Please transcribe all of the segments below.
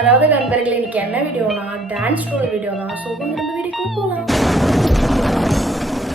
அதாவது நண்பர்களே, இன்னைக்கு என்ன வீடியோனா டான்ஸ் ரோல் வீடியோ தான். ஸோ நம்ம வீடியோக்கு போகலாம்.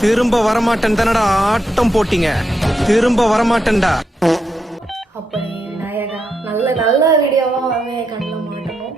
திரும்ப வரமாட்டேன் தானடா ஆட்டம் போட்டீங்க, திரும்ப வரமாட்டேன்டா. அப்படி விநாயகா, நல்ல நல்ல வீடியோவா வந்து என் கண்ணில் மாட்டணும்,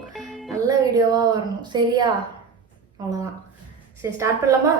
நல்ல வீடியோவா வரணும், சரியா? அவ்வளோதான். சரி, ஸ்டார்ட் பண்ணலாமா?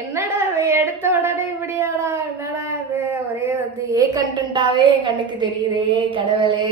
என்னடா எடுத்த உடனே இப்படியாடா, என்னடா இது ஒரே வந்து கண்டென்ட்டாவே என் கண்ணுக்கு தெரியுதே கடவுளே.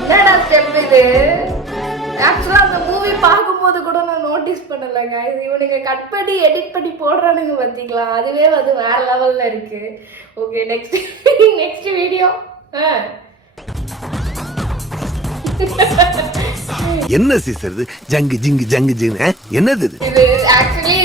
என்னடா ஸ்டெப் இது? ஆக்சுவலா அந்த மூவி பார்க்கும்போது கூட நான் நோட்டீஸ் பண்ணலைங்க. இது இவனுங்க கட் பண்ணி எடிட் பண்ணி போடுறானுங்க பார்த்தீங்களா, அதுவே வந்து வேற லெவல்ல இருக்கு. Okay, next video. என்ன சிஸ்டர் ஜங்கு ஜிங்கு ஜங்கு ஜிங்கு என்னது இது? ஆக்சுவலி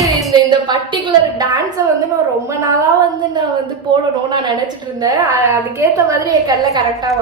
இந்த பர்டிகுலர் டான்ஸை வந்து நான் ரொம்ப நாளா வந்து போடணும் நான் நினைச்சிட்டு இருந்தேன். அதுக்கேற்ற மாதிரி என் கண்ணில் கரெக்டாக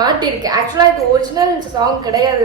மாட்டிருக்கேன். ஆக்சுவலா இது ஒரிஜினல் சாங் கிடையாது.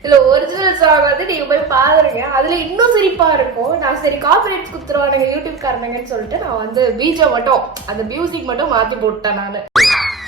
இதுல ஒரிஜினல் சாங் வந்து நீங்க போய் பாருங்க, அதுல இன்னும் சிரிப்பா இருக்கும். நான் சரி காப்பிரைட்ஸ் குத்துருவானுங்க யூடியூப் காரணங்கன்னு சொல்லிட்டு நான் வந்து பீஜை மட்டும், அந்த மியூசிக் மட்டும் மாத்தி போட்டேன். நானு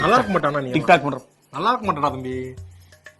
நல்லா இருக்க மாட்டானா? நீ டிக்டாக் பண்ற நல்லா இருக்க மாட்டானா தம்பி?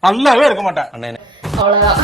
நல்லாவே இருக்க மாட்டேன். அவ்வளவுதான்.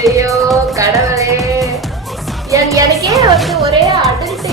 ஐயோ கடவுளே, எனக்கே வந்து ஒரே அடல்ட்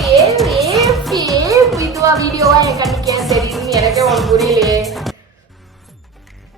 இதுவா வீடியோவா என் கண்ணுக்கு ஏன் தெரியுதுன்னு எனக்கே ஒன்று புரியலையே.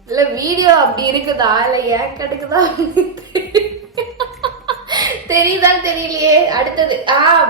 இல்ல வீடியோ அப்படி இருக்குதா இல்ல ஏன் கடுக்குதா தெரியுதான்னு தெரியலையே. அடுத்தது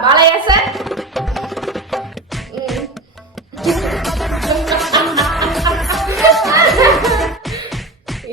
பாலையா சார்.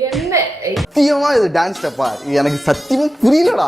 என்ன சத்தியமா இது டான்ஸ் ஸ்டெப்பா? எனக்கு சத்தியமா புரியலடா.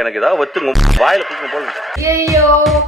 எனக்கு ஏதாவது வச்சுங்க வாயில குடுங்க போல. ஐயோ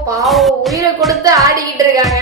பாவம், உயிரை கொடுத்து ஆடிக்கிட்டு இருக்காங்க.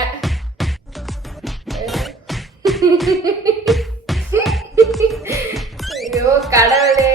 ஐயோ கடவுளே,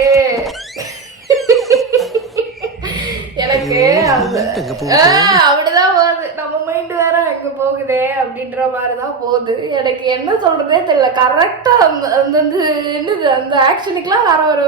எனக்கு அப்படிதான் போகுது. நம்ம மைண்ட் வேற எங்க போகுதே அப்படின்ற மாதிரிதான் போகுது. எனக்கு என்ன சொல்றதே தெரியல. கரெக்டா அந்த என்னது அந்த ஆக்ஷனுக்குலாம் வர ஒரு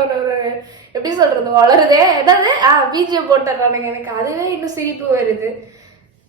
எப்படி சொல்றது வளருதே. என்னது பிஜிஎம் போட்டுறானுங்க. எனக்கு அதுவே இன்னும் சிரிப்பு வருது.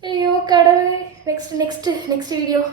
ஐயோ கடவுளே. Next video.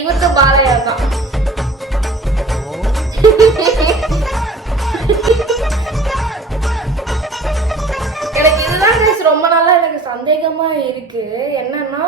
இவருக்கு பாலையா தான். எனக்கு இதுதான் ரொம்ப நாளா எனக்கு சந்தேகமா இருக்கு. என்னன்னா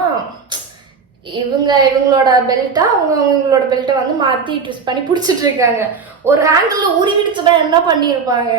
இவங்களோட பெல்ட்டா அவங்களோட பெல்ட்டை வந்து மாத்தி ட்விஸ்ட் பண்ணி பிடிச்சிட்டு இருக்காங்க. ஒரு ஹேண்டில் உருவிடுச்சுன்னா என்ன பண்ணிருப்பாங்க?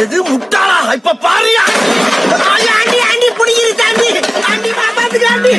எது முட்டாளா? இப்ப பாருயா, ஆண்டி ஆண்டி புடிக்குது தாண்டி, ஆண்டி பாப்பாத்துக்கு ஆண்டி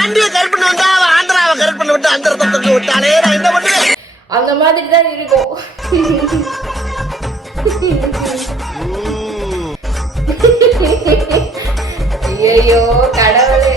ஆண்டியை கரெக்ட் பண்ண வந்தா ஆந்திராவை கரெக்ட் பண்ண விட்டு அந்த தத்துக்கு விட்டாலே நான் என்ன பண்ணுவேன்? அந்த மாதிரி தான் இருக்கும். ஐயோ கடவுளே.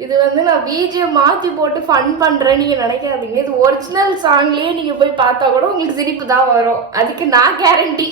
இது வந்து நான் பிஜிஎம் மாத்தி போட்டு ஃபன் பண்றேன்னு நீங்க நினைக்காதீங்க. இது ஒரிஜினல் சாங்லயே நீங்க போய் பார்த்தா கூட உங்களுக்கு சிரிப்பு தான் வரும். அதுக்கு நான் கேரண்டி.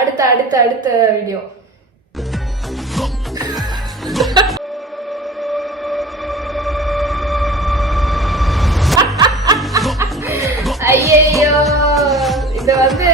அடுத்த வீடியோ. ஐயோ இது வந்து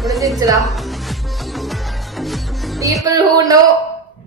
முடிஞ்சிருச்சுடா. பீப்புள் ஹூ நோ,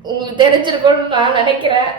உங்களுக்கு தெரிஞ்சிருக்கும்னு நான் நினைக்கிறேன்.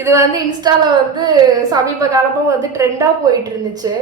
இது வந்து இன்ஸ்டால வந்து சமீப காலமா வந்து ட்ரெண்டா போயிட்டு இருந்துச்சு.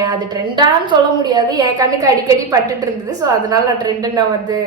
ஏன் அது ட்ரெண்டான்னு சொல்ல முடியாது, என் கண்ணுக்கு அடிக்கடி பட்டுட்டு இருந்தது. ஸோ அதனால நான் ட்ரெண்டு நான் வந்து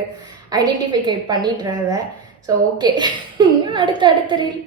ஐடென்டிஃபிகேட் பண்ணிடுறேன் அதை. ஸோ ஓகே, அடுத்த ரீல்.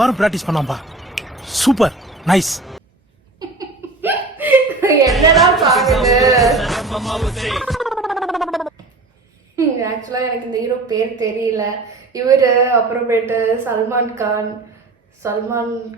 வாரம் பிராக்டிஸ் பண்ணாம்பா. Super nice. என்னடா பாக்குது? ஆக்சுவலா எனக்கு இந்த ஹீரோ பேர் தெரியல. இவரு அப்புறமேட்டு சல்மான்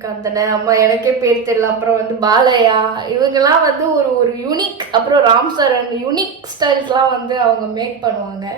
கான் தானே? அம்மா எனக்கே பேர் தெரியல. அப்புறம் வந்து பாலையா, இவங்கெல்லாம் வந்து ஒரு யூனிக், அப்புறம் ராம் சரண் யூனிக் ஸ்டைல்ஸ்லாம் வந்து அவங்க மேக் பண்ணுவாங்க.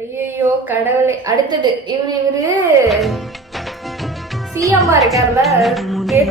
ஐயோ கடவுளே. அடுத்தது இவரு சிஎம்மா இருக்காருல்ல,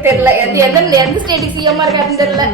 தெரியல எந்த ஸ்டேட்டுக்கு சிஎம்மா இருக்காருன்னு தெரியல.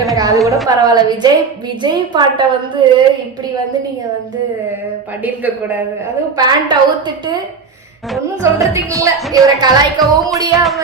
எனக்கு அது கூட பரவாயில்ல. விஜய் பாட்டை வந்து இப்படி வந்து நீங்க வந்து பண்ணிருக்க கூடாது. அதுவும் பேண்ட் அவுத்துட்டு ஒன்னும் சொல்றதுக்கு இல்ல. இவரை கலாய்க்கவும் முடியாம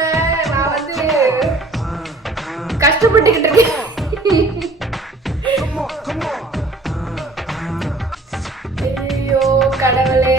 நான் வந்து கஷ்டப்பட்டுக்கிட்டு இருக்கேன். ஐயோ கடவுளே,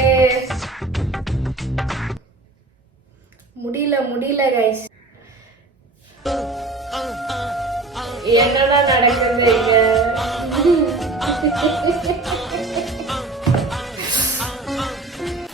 முடியல கைஸ். என்னடா நடக்குது இங்க?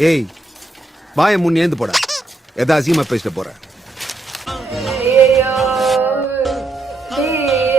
ஏய் வாய முன் ஏந்து போட எதா அசியமா பேசிட்டு போற. ஐயோ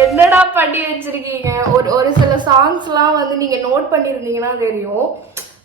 என்னடா பண்ணி வச்சிருக்கீங்க? ஒரு சில சாங்ஸ்லாம் வந்து நீங்க நோட் பண்ணிருந்தீங்கன்னா தெரியும்.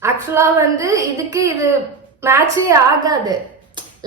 ஆக்சுவலா வந்து இதுக்கு இது மேட்சே ஆகாது.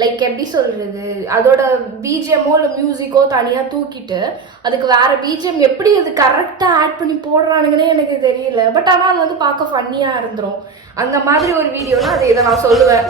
லைக் எப்படி சொல்றது, அதோட பிஜிஎம்மோ இல்லை மியூசிக்கோ தனியா தூக்கிட்டு அதுக்கு வேற பிஜிஎம் எப்படி அது கரெக்டா ஆட் பண்ணி போடுறானுங்கன்னே எனக்கு தெரியல. பட் ஆனால் அது வந்து பார்க்க ஃபன்னியா இருந்துரும். அந்த மாதிரி ஒரு வீடியோனா அது இதை நான் சொல்லுவேன்.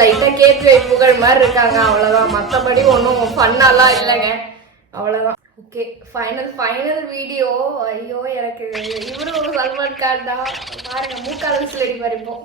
லைட்டா கேட்டு புகழ் மாதிரி இருக்காங்க, அவ்வளவுதான். மற்றபடி ஒன்றும் ஃபன்னாலாம் இல்லைங்க, அவ்வளவுதான். Okay, final video. ஐயோ எனக்கு இவரும் ஒரு சல்மான் கான் தான். பாருங்க மூக்கால விசில் அடி பறிப்போம்.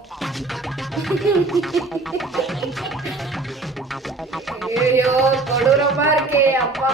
ஐயோ கொடூரமா இருக்கே அப்பா.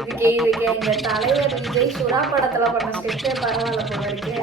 இதுக்கே எங்க தலைவர் விஜய் சுறா படத்துல பண்ண ஸ்டெப்பே பரவாயில்ல போல இருக்கு.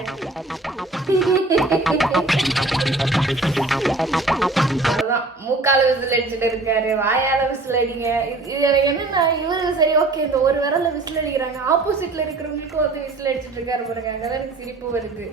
அதான் மூக்கால விசில் அடிச்சுட்டு இருக்காரு, வாயால விசில் அடிங்க. இது என்னன்னா இவரு சரி ஓகே இந்த ஒரு விரல்ல விசில் அடிக்கிறாங்க, ஆப்போசிட்ல இருக்கிறவங்களுக்கும் வந்து விசில் அடிச்சுட்டு இருக்காரு பாருங்க. அங்கதான் எனக்கு சிரிப்பு வருது.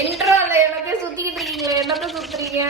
இன்ட்ரோல எனக்கே சுத்திக்கிட்டு இருக்கீங்களே, என்னத்த சுத்துறீங்க?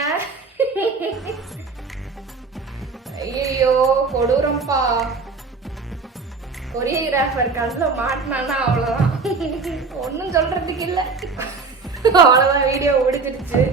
ஐயோ கொடூரம்பா. கொரியோகிராஃபர் கல்ல மாட்டினானா அவ்வளவுதான், ஒன்னும் சொல்றதுக்கு இல்ல. அவ்வளவுதான், வீடியோ முடிஞ்சிருச்சு.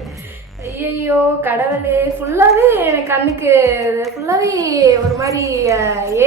ஐயோ கடவுளே, ஃபுல்லாவே எனக்கு கண்ணுக்கு ஃபுல்லாவே ஒரு மாதிரி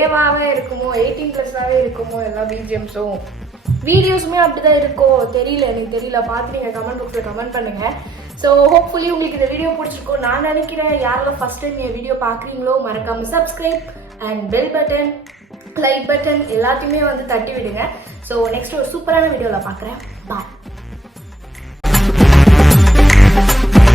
ஏவாவே இருக்குமோ, 18+ஆவே இருக்குமோ எல்லா பிஜிஎம்ஸும். வீடியோஸுமே அப்படிதான் இருக்கோ தெரியல, எனக்கு தெரியல. பார்த்து நீங்கள் கமெண்ட் பாக்ஸில் கமெண்ட் பண்ணுங்க. ஸோ ஹோப்ஃபுல்லி உங்களுக்கு இந்த வீடியோ பிடிச்சிருக்கோம் நான் நினைக்கிறேன். யாரெல்லாம் ஃபர்ஸ்ட் டைம் என் வீடியோ பார்க்குறீங்களோ மறக்காமல் subscribe and bell button, like button எல்லாத்தையுமே வந்து தட்டி விடுங்க. ஸோ நெக்ஸ்ட் ஒரு சூப்பரான வீடியோவில் பார்க்குறேன். பாய்.